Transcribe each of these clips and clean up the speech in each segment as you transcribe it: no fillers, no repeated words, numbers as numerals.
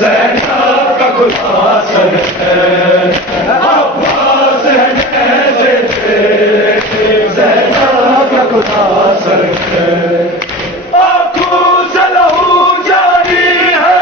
ज़ैनब का खुलासर है, अब्बास है नैज़े पे, ज़ैनब का खुलासर है। आँखों से लहू जारी है,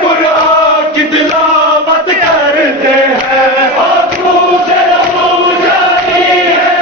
कुरान की तिलावत करते हैं। आँखों से लहू जारी है,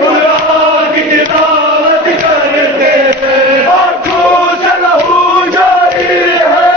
कुरान की तिलावत करते हैं। आँखों से लहू जारी है,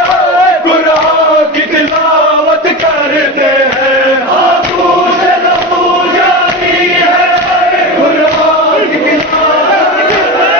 कुरान की तिलावत करते हैं। आँखों से लहू जारी है, कुरान की तिलावत करते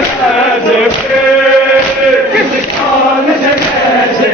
हैं। किस शान से कैसे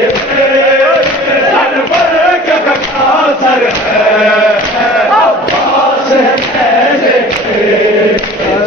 सर पर का खासर है, अब्बास है कैसे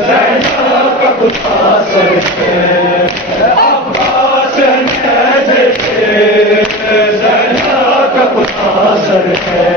ज़ैनब का खुलासर है, अब्बास है कैसे ज़ैनब का खुलासर है।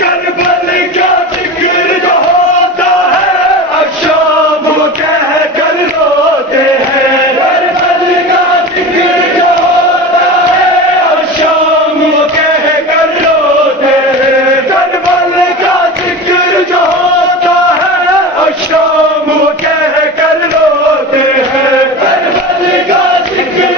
करबल का जिक्र जो होता है, अशाम कह कर रोते हैं। करबल का जिक्र जो होता है, अशाम कह कर रोते हैं। करबल का जिक्र जो होता है, अशाम कह कर रोते हैं। करबल का जिक्र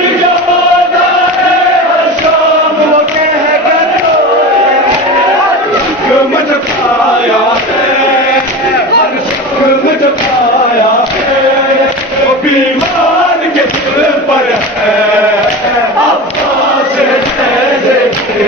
जो होता है, अशाम कह कर रोते हैं। मुझ पाया है, हर मुझ पाया है, वो बीमार के दिल पर है, अब्बास नैज़े पे,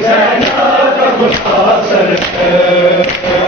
ज़ैनब का खुलासर है।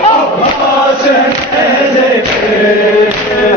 अब्बास नैज़े पे,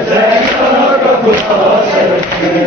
ज़ैनब का खुलासर है।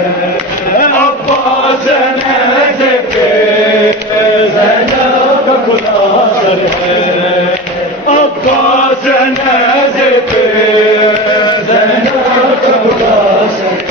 अब्बास नैज़े पे, ज़ैनब का खुलासर है। अब्बास नैज़े पे, ज़ैनब का खुलासर है।